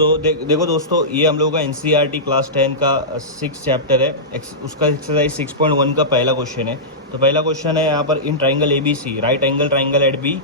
सो देखो दोस्तों, ये हम लोगों का एनसीईआरटी क्लास 10 का 6 चैप्टर है, उसका एक्सरसाइज 6.1 का पहला क्वेश्चन है। तो पहला क्वेश्चन है यहाँ पर, in triangle ABC, right angle triangle at B,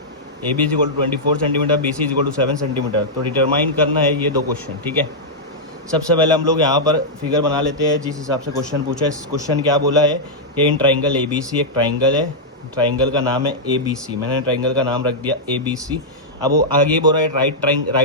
AB is equal to 24 centimetre, BC is equal to 7 centimetre. तो डिटरमाइन करना है ये दो क्वेश्चन, ठीक है। सबसे पहले हम लोग यहाँ पर फिगर बना लेते हैं जिस हिसाब से क्वेश्चन पूछा है। क्वेश्चन क्या बोला है कि इन ट्राइंगल ABC, एक ट्राइंगल है, ट्राइंगल का नाम है ABC, मैंने ट्राइंगल का नाम रख दिया ABC। अब वो आगे बोल रहा है right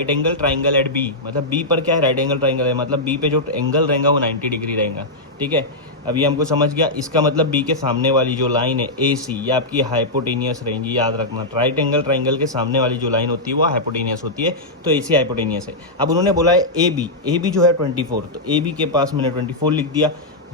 angle triangle at B, मतलब B पर क्या है, राइट एंगल ट्राइंगल है, मतलब B पे जो एंगल रहेगा वो 90 डिग्री रहेगा, ठीक है। अब ये हमको समझ गया। इसका मतलब B के सामने वाली जो लाइन है AC, ये आपकी हाइपोटेनियस रहेंगी, याद रखना। राइट एंगल ट्राइंगल के सामने वाली जो लाइन होती है वो हाइपोटेनियस होती है, तो AC हाइपोटेनियस है। अब उन्होंने बोला है AB जो है 24, तो AB के पास मैंने 24 लिख दिया।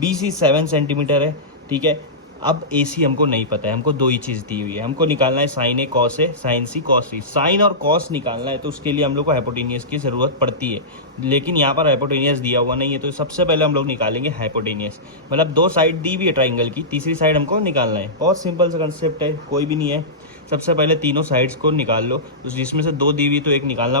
BC 7 सेंटीमीटर है, ठीक है। अब AC हमको नहीं पता है, हमको दो ही चीज़ दी हुई है, हमको निकालना है sine A cos A, sine C cos C। Sine और कॉस निकालना है तो उसके लिए हम लोग को हाइपोटेनियस की ज़रूरत पड़ती है, लेकिन यहाँ पर हाइपोटेनियस दिया हुआ नहीं है। तो सबसे पहले हम लोग निकालेंगे हाइपोटेनियस, मतलब दो साइड दी हुई है ट्राइंगल की, तीसरी साइड हमको निकालना है। बहुत सिंपल सा कंसेप्ट है, कोई भी नहीं है। सबसे पहले तीनों साइड्स को निकाल लो, तो जिसमें से दो दी हुई तो एक निकालना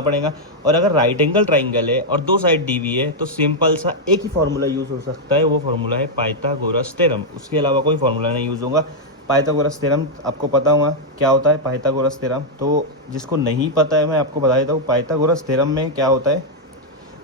पड़ेगा। और अगर राइट एंगल ट्राइंगल है और दो साइड दी हुई है तो सिंपल सा एक ही फार्मूला यूज़ हो सकता है, वो फार्मूला है पाइथागोरस थ्योरम। उसके अलावा कोई फार्मूला नहीं यूज़ होगा। पाइथागोरस थ्योरम आपको पता होगा क्या होता है पाइथागोरस थ्योरम, तो जिसको नहीं पता है मैं आपको बता देता हूँ। पाइथागोरस थ्योरम में क्या होता है,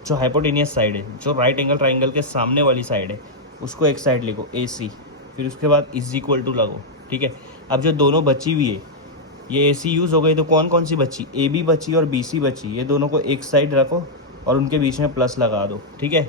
जो हाइपोटेनियस साइड है, जो राइट एंगल ट्राइंगल के सामने वाली साइड है, उसको एक साइड लिखो AC, फिर उसके बाद इज इक्वल टू लगो, ठीक है। अब जो दोनों बची हुई है, ये AC यूज़ हो गई, तो कौन कौन सी बची, AB बची और BC बची, ये दोनों को एक साइड रखो और उनके बीच में प्लस लगा दो, ठीक है।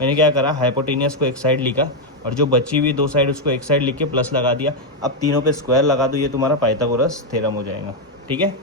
मैंने क्या करा, हाइपोटेनियस को एक साइड लिखा और जो बची हुई दो साइड उसको एक साइड लिख के प्लस लगा दिया। अब तीनों पे स्क्वायर लगा दो, ये तुम्हारा पाइथागोरस थ्योरम हो जाएगा, ठीक है।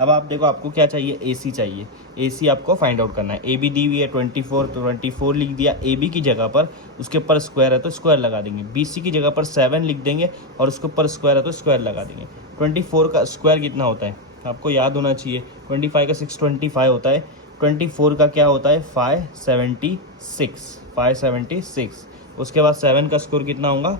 अब आप देखो, आपको क्या चाहिए, AC चाहिए। AC आपको फाइंड आउट करना है। AB दी हुई है 24, तो 24 लिख दिया AB की जगह पर, उसके ऊपर स्क्वायर है तो स्क्वायर लगा देंगे। BC की जगह पर 7 लिख देंगे और उसके ऊपर स्क्वायर है तो स्क्वायर लगा देंगे। 24 का स्क्वायर कितना होता है आपको याद होना चाहिए, 25 का 625 होता है। 24 का क्या होता है, 576। उसके बाद 7 का स्कोर कितना होगा,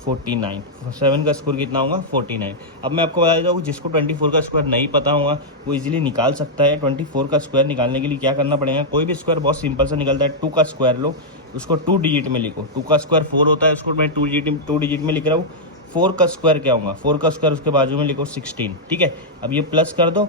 49। 7 का स्कोर कितना होगा, 49। अब मैं आपको बता देता हूँ, जिसको 24 का स्क्वायर नहीं पता होगा वो इजीली निकाल सकता है। 24 का स्क्वायर निकालने के लिए क्या करना पड़ेगा, कोई भी स्क्वायर बहुत सिंपल से निकलता है। 2 का स्क्वायर लो, उसको 2 डिजिट में लिखो। 2 का स्क्वायर 4 होता है, उसको मैं 2 डिजिट में लिख रहा हूँ। 4 का स्क्वायर क्या होगा, 4 का स्क्वायर उसके बाजू में लिखो 16, ठीक है। अब ये प्लस कर दो,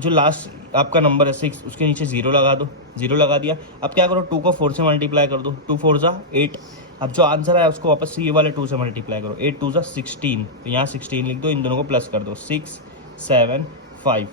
जो लास्ट आपका नंबर है 6, उसके नीचे 0 लगा दो। 0 लगा दिया। अब क्या करो, 2 को 4 से मल्टीप्लाई कर दो, 2 4 जा 8। अब जो आंसर है उसको वापस से ये वाले 2 से मल्टीप्लाई करो, 8 2 जा 16, तो यहाँ 16 लिख दो, इन दोनों को प्लस कर दो, 6 7 5।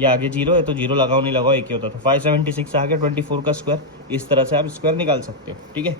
ये आगे 0 है तो 0 लगाओ नहीं लगाओ एक ही होता, तो 576 आ गया 24 का स्क्वायर। इस तरह से आप स्क्वायर निकाल सकते हो, ठीक है।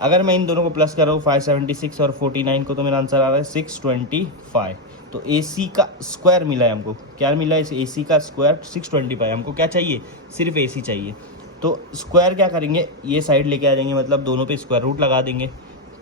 अगर मैं इन दोनों को प्लस कर रहा हूँ 576 और 49 को, तो मेरा आंसर आ रहा है 625। तो AC का स्क्वायर मिला है हमको, क्या मिला है, AC का स्क्वायर 625। हमको क्या चाहिए, सिर्फ AC चाहिए। तो स्क्वायर क्या करेंगे, ये साइड लेके आ जाएंगे, मतलब दोनों पे स्क्वायर रूट लगा देंगे।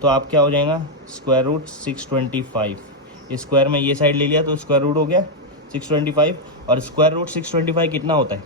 तो आप क्या हो जाएगा, स्क्वायर रूट 625। स्क्वायर में ये साइड ले लिया तो स्क्वायर रूट हो गया 625। और स्क्वायर रूट 625 कितना होता है,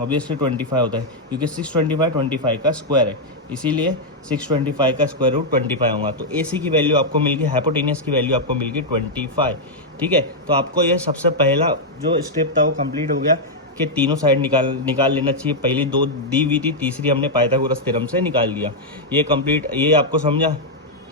ऑब्वियसली 25 होता है, क्योंकि 625 25 का स्क्वायर है, इसीलिए 625 का स्क्वायर रूट 25 होगा। तो AC की वैल्यू आपको मिल गई, हाइपोटेनियस की वैल्यू आपको मिल गई 25, ठीक है। तो आपको ये सबसे पहला जो स्टेप था वो कंप्लीट हो गया कि तीनों साइड निकाल लेना चाहिए। पहली दो दी हुई थी, तीसरी हमने पाइथागोरस थ्योरम से निकाल लिया। ये कंप्लीट, ये आपको समझा,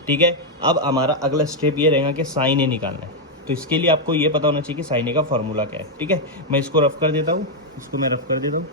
ठीक है। अब हमारा अगला स्टेप ये रहेगा कि साइन A निकालना है। तो इसके लिए आपको ये पता होना चाहिए कि साइन A का फॉर्मूला क्या है, ठीक है। मैं इसको रफ कर देता हूँ, इसको मैं रफ कर देता हूँ,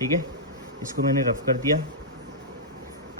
ठीक है। इसको मैंने रफ कर दिया।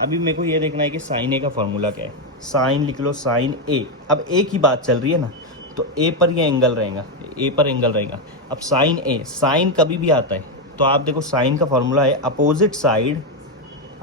अभी मेरे को ये देखना है कि साइन A का फॉर्मूला क्या है। साइन लिख लो, साइन A। अब A की बात चल रही है ना, तो A पर ये एंगल रहेगा, A पर एंगल रहेगा। अब साइन A, साइन कभी भी आता है तो आप देखो, साइन का फॉर्मूला है opposite side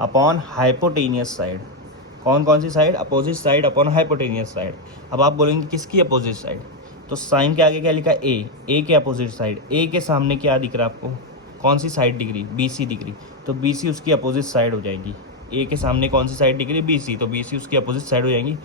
upon hypotenuse side. कौन कौन सी side, opposite side upon hypotenuse side. अब आप बोलेंगे किसकी अपोजिट साइड, तो साइन के आगे क्या लिखा, A के अपोजिट साइड। A के सामने क्या दिख रहा है आपको, कौन सी साइड दिख रही, BC दिख रही, तो BC उसकी अपोजिट साइड हो जाएगी। A के सामने कौन सी साइड दिख रही, BC, तो BC उसकी अपोजिट साइड हो जाएगी।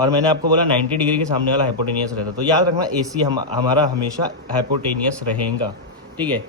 और मैंने आपको बोला 90 डिग्री के सामने वाला हाइपोटेनियस रहता, तो याद रखना AC हमारा हमेशा हाइपोटेनियस रहेगा, ठीक है।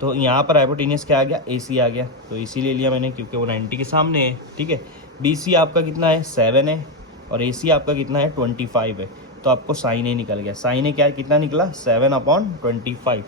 तो यहाँ पर हाइपोटेनियस क्या आ गया, AC आ गया, तो इसी ले लिया मैंने क्योंकि वो 90 के सामने है, ठीक है। BC आपका कितना है, 7 है, और AC आपका कितना है, 25 है। तो आपको साइन A निकल गया। साइन A क्या है, कितना निकला, 7/25।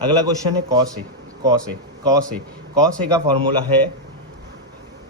अगला क्वेश्चन है कॉस A। कॉस ए का फॉर्मूला है,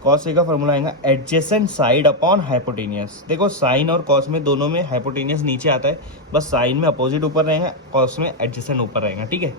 कॉस ए का फॉर्मूला आएगा एडजेसेंट साइड अपॉन हाइपोटेनियस। देखो साइन और कॉस में दोनों में हाइपोटेनियस नीचे आता है, बस साइन में अपोजिट ऊपर रहेगा, कॉस में एडजेसेंट ऊपर रहेगा, ठीक है।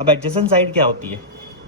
अब एडजेसेंट साइड क्या होती है,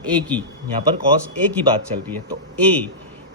ए की, यहाँ पर कॉस ए की बात चल रही है, तो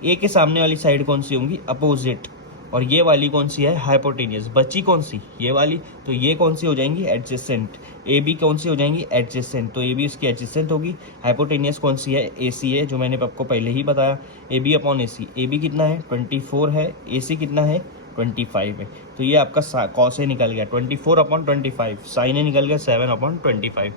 ए के सामने वाली साइड कौन सी होंगी, अपोजिट, और ये वाली कौन सी है, हाइपोटेनियस। बची कौन सी, ये वाली, तो ये कौन सी हो जाएंगी, एडजेसेंट। ए बी कौन सी हो जाएंगी, एडजेसेंट, तो ए बी उसकी एडजेसेंट होगी। हाइपोटेनियस कौन सी है, ए सी है, जो मैंने आपको पहले ही बताया, A B upon A C. A B कितना है 24 है, ए सी कितना है 25 है, तो ये आपका कॉस ए निकल गया 24 अपॉन 25, साइन ए निकल गया 7 अपॉन 25।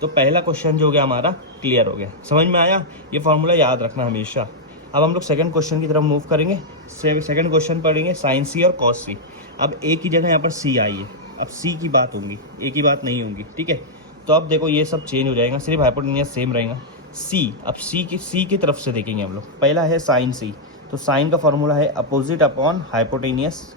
तो पहला क्वेश्चन जो हो गया हमारा क्लियर हो गया, समझ में आया, ये फॉर्मूला याद रखना हमेशा। अब हम लोग सेकंड क्वेश्चन की तरफ मूव करेंगे। सेकंड क्वेश्चन पढ़ेंगे साइन सी और कॉस सी। अब ए की जगह यहाँ पर सी आई है, अब सी की बात होगी, ए की बात नहीं होगी, ठीक है। तो अब देखो ये सब चेंज हो जाएगा, सिर्फ हाइपोटेनियस सेम रहेगा। सी, अब सी की तरफ से देखेंगे हम लोग। पहला है साइन सी, तो साइन का फॉर्मूला है अपोजिट अपॉन हाइपोटेनियस,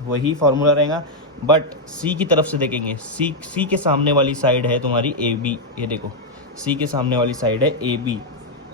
वही फॉर्मूला रहेगा, बट सी की तरफ से देखेंगे। सी के सामने वाली साइड है तुम्हारी ए बी, ये देखो सी के सामने वाली साइड है ए बी,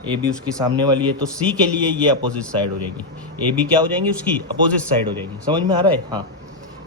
ए बी उसकी सामने वाली है, तो सी के लिए ये अपोजिट साइड हो जाएगी, ए बी क्या हो जाएंगी, उसकी अपोजिट साइड हो जाएगी। समझ में आ रहा है, हाँ।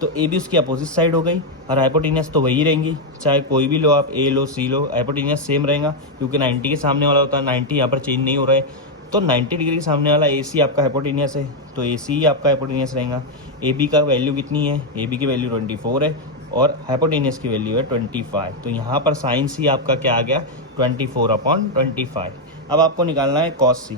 तो ए बी उसकी अपोजिट साइड हो गई, और हाइपोटेनियस तो वही रहेंगी, चाहे कोई भी लो आप, ए लो सी लो, हाइपोटेनियस सेम रहेगा, क्योंकि 90 के सामने वाला होता है, 90 यहाँ पर चेंज नहीं हो रहा है, तो 90 डिग्री के सामने वाला ए सी आपका हाइपोटेनियस है, तो ए सी ही आपका हाइपोटेनियस रहेगा। ए बी का वैल्यू कितनी है, ए बी की वैल्यू 24 है, और हाइपोटेनियस की वैल्यू है 25, तो यहाँ पर साइन सी आपका क्या आ गया 24 अपॉन 25। अब आपको निकालना है कॉस सी,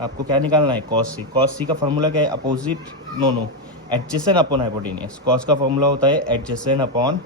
आपको क्या निकालना है, कॉस सी। कॉस सी का फॉर्मूला क्या है, opposite, no adjacent upon hypotenuse. Cos का फॉर्मूला होता है एडजेसेंट अपॉन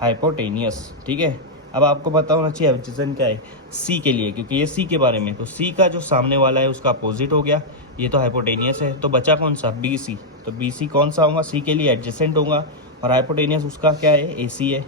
हाइपोटेनियस, ठीक है। अब आपको पता होना चाहिए एडजेसेंट क्या है सी के लिए, क्योंकि ये सी के बारे में, तो सी का जो सामने वाला है उसका अपोजिट हो गया, ये तो हाइपोटेनियस है, तो बचा कौन सा, बी सी। तो बी सी कौन सा होगा, सी के लिए एडजेसेंट होगा, और हाइपोटेनियस उसका क्या है, ए सी है।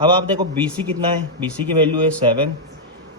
अब आप देखो बी सी कितना है, बी सी की वैल्यू है 7,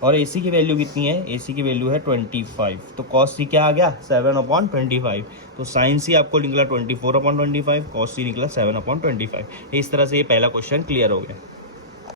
और ए सी की वैल्यू कितनी है, ए सी की वैल्यू है 25, तो कॉस सी क्या आ गया 7 अपॉन 25, तो साइन सी आपको निकला 24 अपॉन 25, कॉस सी निकला 7 अपॉन 25। इस तरह से ये पहला क्वेश्चन क्लियर हो गया।